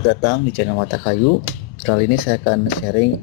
Datang di channel Mata Kayu. Kali ini saya akan sharing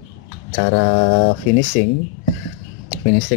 cara finishing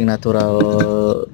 natural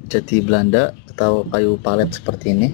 jati Belanda atau kayu palet seperti ini.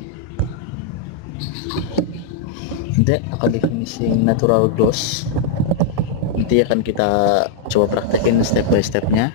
Nanti akan di finishing natural gloss. Nanti akan kita coba praktekin step by stepnya.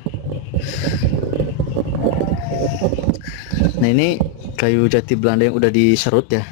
Nah, ini kayu jati Belanda yang udah diserut ya,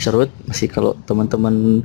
serut masih, kalau teman-teman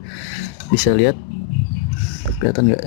bisa lihat, kelihatan nggak?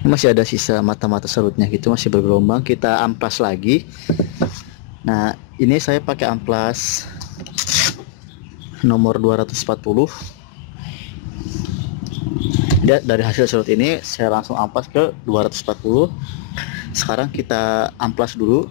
Ini masih ada sisa mata-mata serutnya gitu, masih bergelombang. Kita amplas lagi. Nah, ini saya pakai amplas nomor 240. Dari hasil serut ini saya langsung amplas ke 240. Sekarang kita amplas dulu.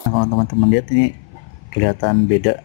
Nah, kalau teman-teman lihat ini kelihatan beda.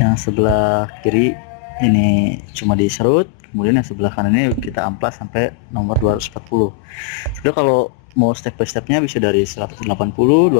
Yang sebelah kiri ini cuma diserut, kemudian yang sebelah kanan ini kita amplas sampai nomor 240. Jadi kalau mau step by stepnya bisa dari 180, 240,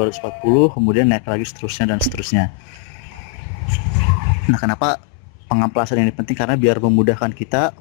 kemudian naik lagi seterusnya dan seterusnya. Nah, kenapa pengamplasan ini penting? Karena biar memudahkan kita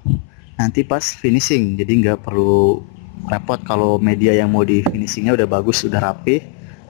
nanti pas finishing, jadi nggak perlu repot kalau media yang mau di finishingnya udah bagus, udah rapi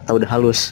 atau udah halus.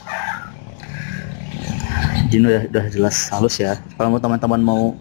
Jadi udah jelas halus ya. Kalau teman-teman mau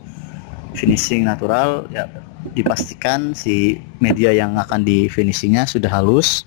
finishing natural ya, dipastikan si media yang akan di finishingnya sudah halus.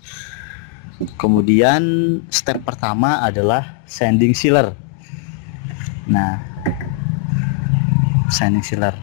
Kemudian step pertama adalah sanding sealer. Nah, sanding sealer,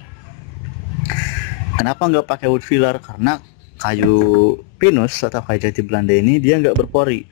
kenapa nggak pakai wood filler? Karena kayu pinus atau kayu jati Belanda ini dia nggak berpori.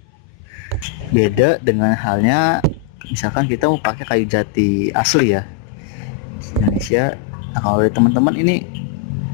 Beda dengan halnya misalkan kita mau pakai kayu jati asli ya, Indonesia. Nah, kalau teman-teman ini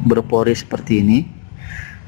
berpori seperti ini,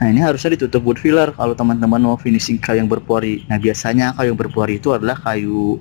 nah ini harusnya ditutup wood filler kalau teman-teman mau finishing kayu yang berpori. Nah, biasanya kayu yang berpori itu adalah kayu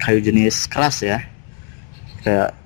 jenis keras ya, kayak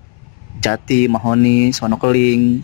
jati, mahoni, sono keling,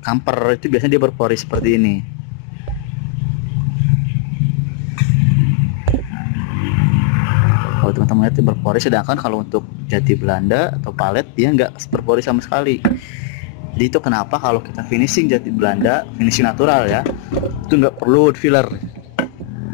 kamper, itu biasanya dia berpori seperti ini. Kalau teman-teman lihat berpori, sedangkan kalau untuk jati Belanda atau palet dia nggak berpori sama sekali. Jadi itu kenapa kalau kita finishing jati Belanda, finishing natural ya, itu nggak perlu wood filler.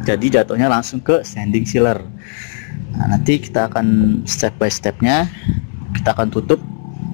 Jadi jatuhnya langsung ke sanding sealer. Nah, nanti kita akan step by stepnya, kita akan tutup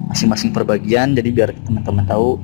masing-masing perbagian. Jadi biar teman-teman tahu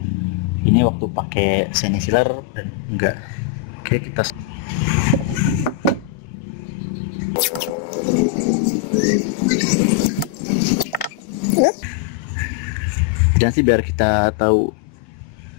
ini waktu pakai sanding sealer dan enggak. Oke, kita dan sih biar kita tahu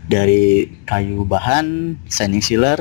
dari kayu bahan, sanding sealer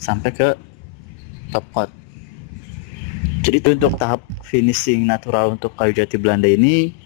sampai ke top coat. Jadi untuk tahap finishing natural untuk kayu jati Belanda ini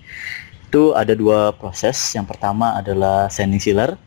itu ada dua proses. Yang pertama adalah sanding sealer,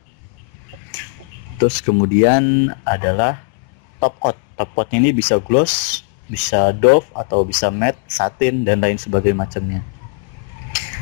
terus kemudian adalah top coat. Top coatnya ini bisa gloss, bisa doff, atau bisa matte, satin, dan lain sebagainya macamnya.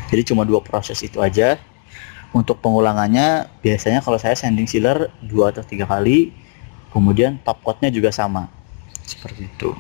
Jadi cuma dua proses itu aja. Untuk pengulangannya biasanya kalau saya sanding sealer 2 atau 3 kali, kemudian top coatnya juga sama seperti itu.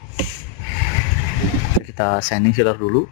Kita sanding sealer dulu.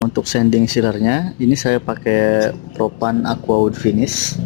Untuk sanding sealernya ini saya pakai Propan Aqua Wood Finish.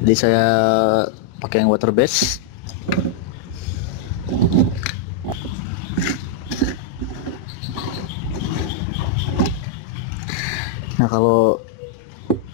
Jadi saya pakai yang water base. Nah, kalau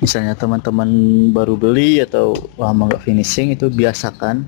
misalnya teman-teman baru beli atau lama nggak finishing, itu biasakan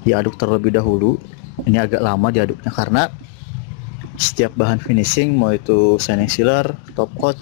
diaduk terlebih dahulu. Ini agak lama diaduknya karena setiap bahan finishing, mau itu sanding sealer, top coat,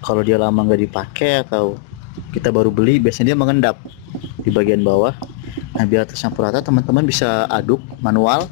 kalau dia lama nggak dipakai atau kita baru beli, biasanya dia mengendap di bagian bawah. Nah, biar tercampur rata, teman-teman bisa aduk manual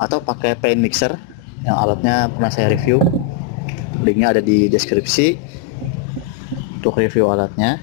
atau pakai paint mixer yang alatnya pernah saya review. Linknya ada di deskripsi untuk review alatnya.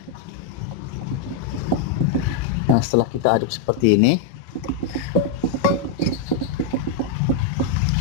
Nah, setelah kita aduk seperti ini,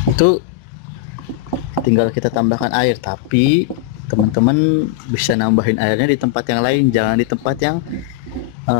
itu tinggal kita tambahkan air. Tapi teman-teman bisa nambahin airnya di tempat yang lain, jangan di tempat yang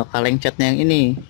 kaleng catnya yang ini.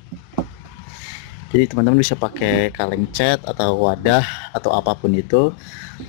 Jadi teman-teman bisa pakai kaleng cat atau wadah atau apapun itu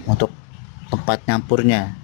untuk tempat nyampurnya.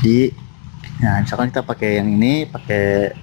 Di Nah, misalkan kita pakai yang ini, pakai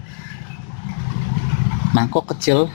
mangkok kecil,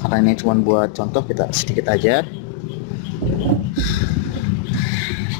karena ini cuma buat contoh, kita sedikit aja.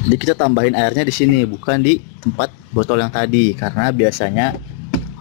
Jadi kita tambahin airnya di sini, bukan di tempat botol yang tadi, karena biasanya,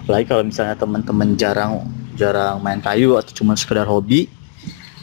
apalagi kalau misalnya teman-teman jarang main kayu atau cuma sekedar hobi,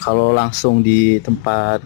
kalau langsung di tempat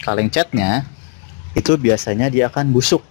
kaleng catnya, itu biasanya dia akan busuk.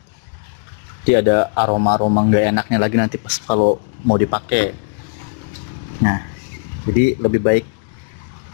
Jadi ada aroma-aroma nggak enaknya lagi nanti pas kalau mau dipakai. Nah, jadi lebih baik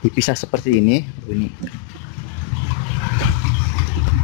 dipisah seperti ini.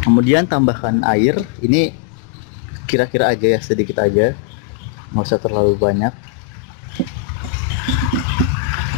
Kemudian tambahkan air. Ini kira-kira aja ya, sedikit aja, nggak usah terlalu banyak.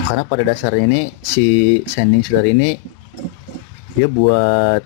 Karena pada dasarnya ini si sanding sealer ini dia buat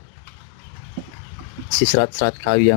si serat-serat kayu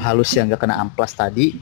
halus yang nggak kena amplas tadi,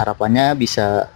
harapannya bisa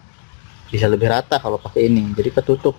lebih rata kalau pakai ini, jadi ketutup.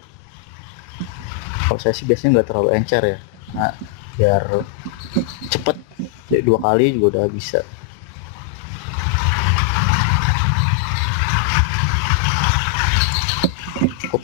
Kalau saya sih biasanya nggak terlalu encer ya, nah, biar cepet, jadi 2 kali juga udah bisa. Cukup.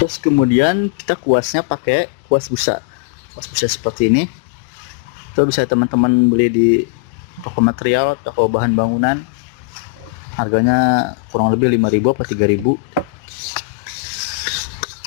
Terus kemudian kita kuasnya pakai kuas busa seperti ini. Itu bisa teman-teman beli di toko material, toko bahan bangunan. Harganya kurang lebih 5.000 atau 3.000.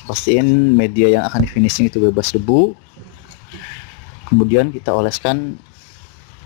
Pastiin media yang akan di finishing itu bebas debu. Kemudian kita oleskan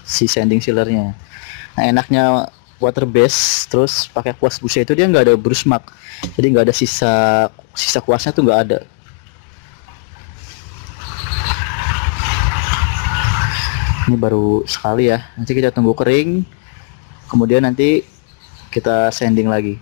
si sanding sealernya. Nah, enaknya water base terus pakai kuas busa itu dia nggak ada brush mark, jadi nggak ada sisa kuasnya tuh nggak ada. Ini baru sekali ya, nanti kita tunggu kering, kemudian nanti kita sanding lagi.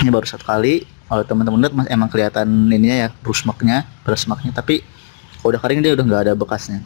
Ini baru 1 kali. Kalau teman-teman lihat emang kelihatan ininya ya, brush marknya, tapi kalau udah kering dia udah nggak ada bekasnya.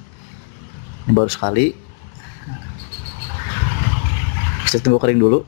Ini baru sekali, bisa tunggu kering dulu.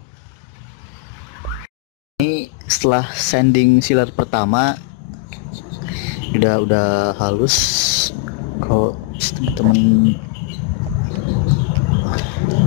Ini setelah sanding sealer pertama udah halus. Kalau teman-teman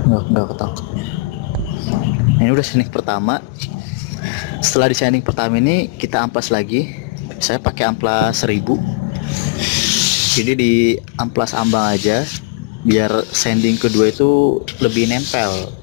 nggak ketangkep, ini udah sanding pertama. Setelah di sanding pertama ini kita amplas lagi. Saya pakai amplas 1000, jadi di amplas ambang aja biar sanding kedua itu lebih nempel.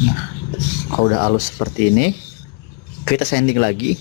Nah, kalau udah halus seperti ini, kita sanding lagi.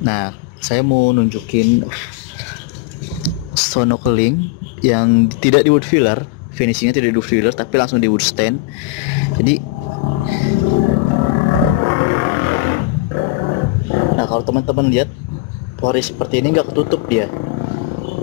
Nah, saya mau nunjukin sonokeling yang tidak di wood filler, finishingnya tidak di wood filler tapi langsung di wood stand. Jadi, nah kalau teman-teman lihat pori seperti ini nggak ketutup dia.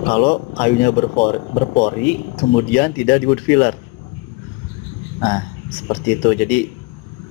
Kalau kayunya berpori, kemudian tidak di wood filler. Nah, seperti itu. Jadi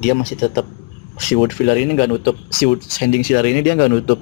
dia masih tetap, si wood filler ini nggak nutup, si wood sanding sealer ini dia nggak nutup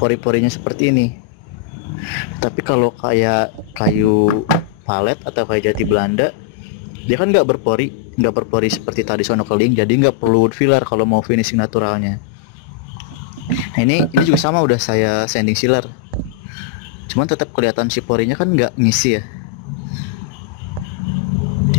pori-porinya seperti ini. Tapi kalau kayak kayu palet atau kayak jati Belanda, dia kan nggak berpori seperti tadi sonokeling, jadi nggak perlu wood filler kalau mau finishing naturalnya. Nah, ini juga sama, udah saya sanding sealer, cuman tetap kelihatan si porinya kan nggak ngisi ya,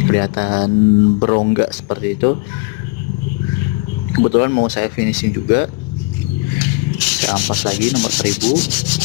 kelihatan berongga seperti itu. Kebetulan mau saya finishing juga, saya ampas lagi nomor 1000.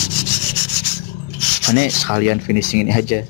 Ini sekalian finishing ini aja.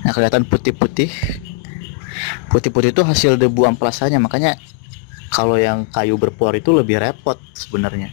Nah, kelihatan putih-putih itu hasil debu amplasannya. Makanya kalau yang kayu berpori itu lebih repot sebenarnya,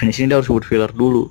finishing dia harus wood filler dulu.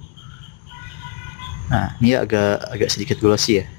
Nah, ini agak sedikit glossy ya.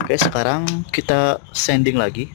Oke, sekarang kita sanding lagi.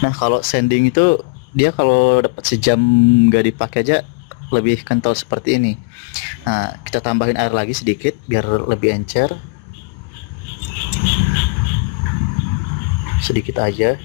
Nah, kalau sanding itu dia kalau dapat sejam nggak dipakai aja lebih kental seperti ini. Nah, kita tambahin air lagi sedikit biar lebih encer. Sedikit aja.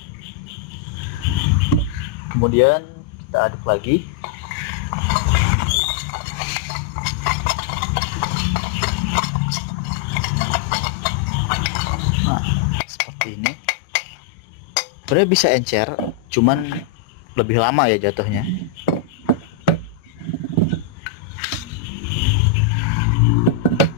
Kemudian kita aduk lagi. Nah, seperti ini. Sebenarnya bisa encer, cuman lebih lama ya jatuhnya.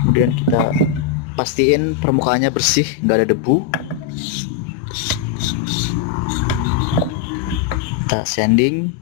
Kemudian kita pastiin permukaannya bersih, nggak ada debu. Kita sanding.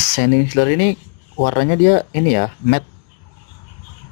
Sanding sealer ini warnanya dia ini ya, matte.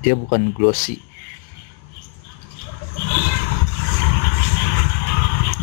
Dia bukan glossy.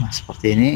Nah, seperti ini.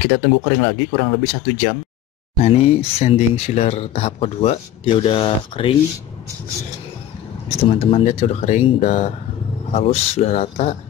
Kita tunggu kering lagi kurang lebih 1 jam. Nah, ini sanding sealer tahap kedua, dia udah kering. Teman-teman lihat sudah kering, udah halus, sudah rata.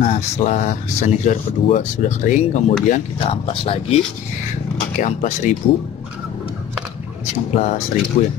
Nah, setelah sanding sealer kedua sudah kering, kemudian kita amplas lagi pakai amplas 1000. Amplas 1000 ya.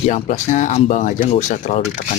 Ya, amplasnya ambang aja, nggak usah terlalu ditekan.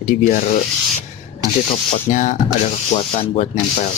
Jadi biar nanti top coatnya ada kekuatan buat nempel.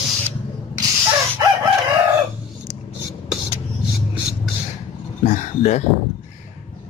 Nah, udah.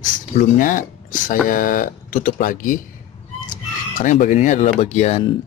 Sebelumnya saya tutup lagi karena yang bagian ini adalah bagian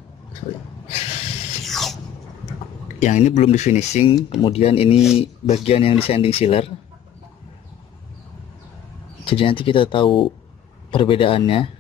yang ini belum di finishing. Kemudian ini bagian yang di sanding sealer, jadi nanti kita tahu perbedaannya.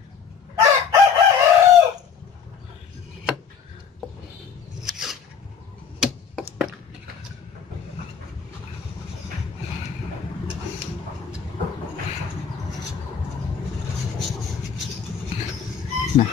Nah,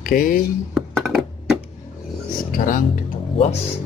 oke, sekarang kita puas.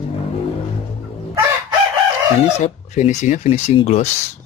Nah, ini saya finishingnya finishing gloss.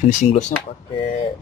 Finishing glossnya pakai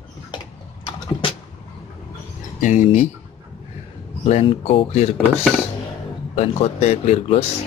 yang ini, Lancome Clear Gloss, Lancome Clear Gloss.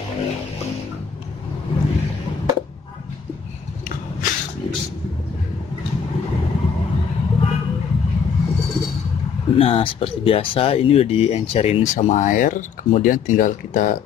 Nah, seperti biasa ini udah diencerin sama air, kemudian tinggal kita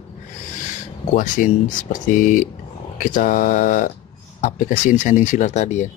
kuasin seperti kita aplikasiin sanding sealer tadi ya.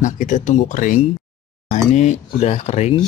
Nah, kita tunggu kering. Nah, ini udah kering.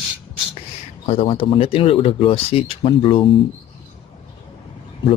Kalau teman-teman lihat ini udah glossy, cuman belum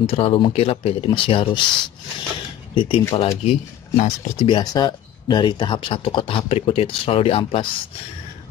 terlalu mengkilap ya, jadi masih harus ditimpa lagi. Nah, seperti biasa dari tahap 1 ke tahap berikutnya itu selalu diamplas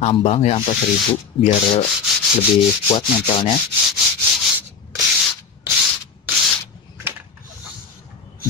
ambang ya, amplas 1000 biar lebih kuat nempelnya.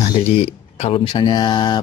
Nah, jadi kalau misalnya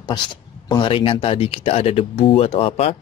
pas pengeringan tadi kita ada debu atau apa,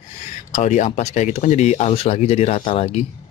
kalau diamplas kayak gitu kan jadi halus lagi, jadi rata lagi.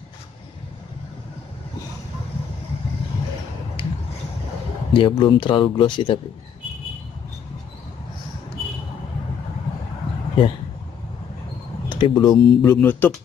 Dia belum terlalu glossy tapi ya, tapi belum nutup,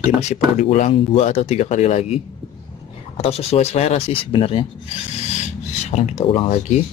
jadi masih perlu diulang 2 atau 3 kali lagi, atau sesuai selera sih sebenarnya. Sekarang kita ulang lagi.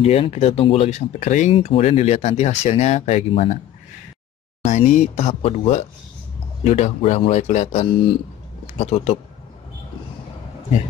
Kemudian kita tunggu lagi sampai kering, kemudian dilihat nanti hasilnya kayak gimana. Nah, ini tahap kedua, ini udah mulai kelihatan ketutup ya.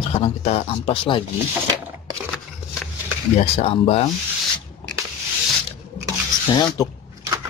Sekarang kita amplas lagi, biasa ambang. Sebenarnya untuk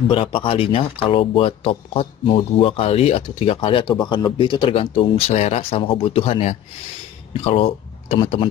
berapa kalinya, kalau buat top coat mau 2 kali atau 3 kali atau bahkan lebih, itu tergantung selera sama kebutuhan ya. Kalau teman-teman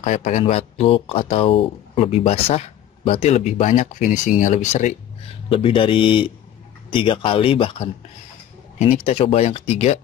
kayak pengen wet look atau lebih basah, berarti lebih banyak finishingnya, lebih seri. lebih dari 3 kali bahkan. Ini kita coba yang ketiga.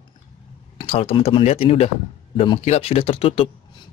Kalau teman-teman lihat ini udah mengkilap, sudah tertutup,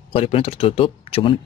pori-porinya tertutup. Cuman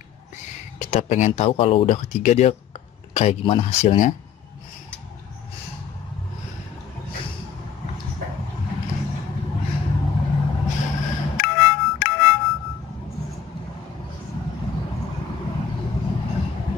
kita pengen tahu kalau udah ketiga dia kayak gimana hasilnya.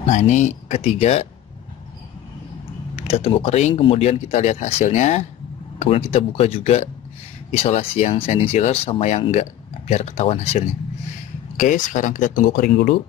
Nah ini ketiga, kita tunggu kering, kemudian kita lihat hasilnya, kemudian kita buka juga isolasi yang sanding sealer sama yang enggak, biar ketahuan hasilnya. Oke, sekarang kita tunggu kering dulu.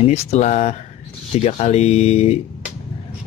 Ini setelah 3 kali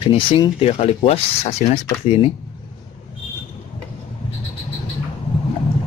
finishing, 3 kali kuas, hasilnya seperti ini.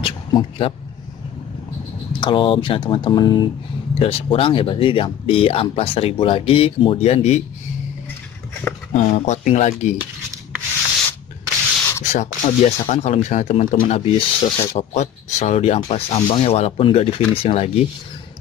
Cukup mengkilap. Kalau misalnya teman-teman dirasa kurang ya berarti di amplas 1000 lagi, kemudian di coating lagi. Biasakan kalau misalnya teman-teman habis selesai top coat selalu di amplas ambang ya, walaupun nggak di finishing lagi,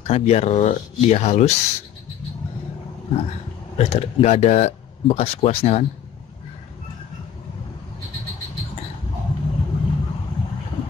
karena biar dia halus. Nah, nggak ada bekas kuasnya kan,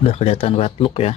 udah kelihatan wet look ya.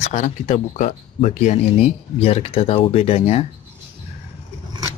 Sekarang kita buka bagian ini biar kita tahu bedanya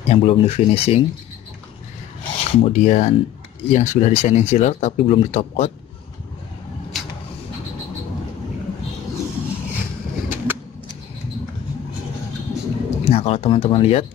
yang belum di finishing, kemudian yang sudah di sanding sealer tapi belum di top coat. Nah kalau teman-teman lihat,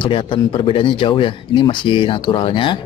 kelihatan perbedaannya jauh ya. Ini masih naturalnya,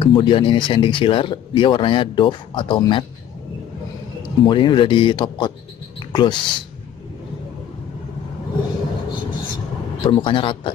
kemudian ini sanding sealer, dia warnanya doff atau matte, kemudian ini udah di top coat gloss, permukaannya rata.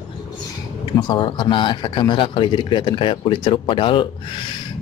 Nah, karena efek kamera kali jadi kelihatan kayak kulit ceruk, padahal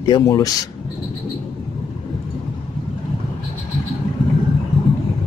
dia mulus.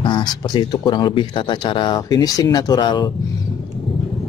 Nah seperti itu kurang lebih tata cara finishing natural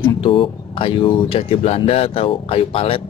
untuk kayu jati Belanda atau kayu palet.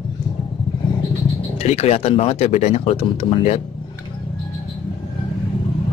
Jadi kelihatan banget ya bedanya kalau teman-teman lihat.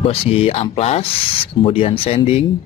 Masih amplas, kemudian sanding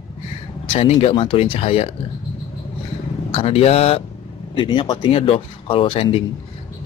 nggak mantulin cahaya karena dia ininya coatingnya doff kalau sanding,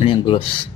ini yang gloss.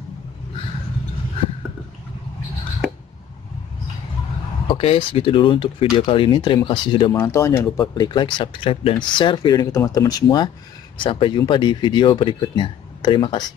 Oke, segitu dulu untuk video kali ini. Terima kasih sudah menonton. Jangan lupa klik like, subscribe, dan share video ini ke teman-teman semua. Sampai jumpa di video berikutnya. Terima kasih.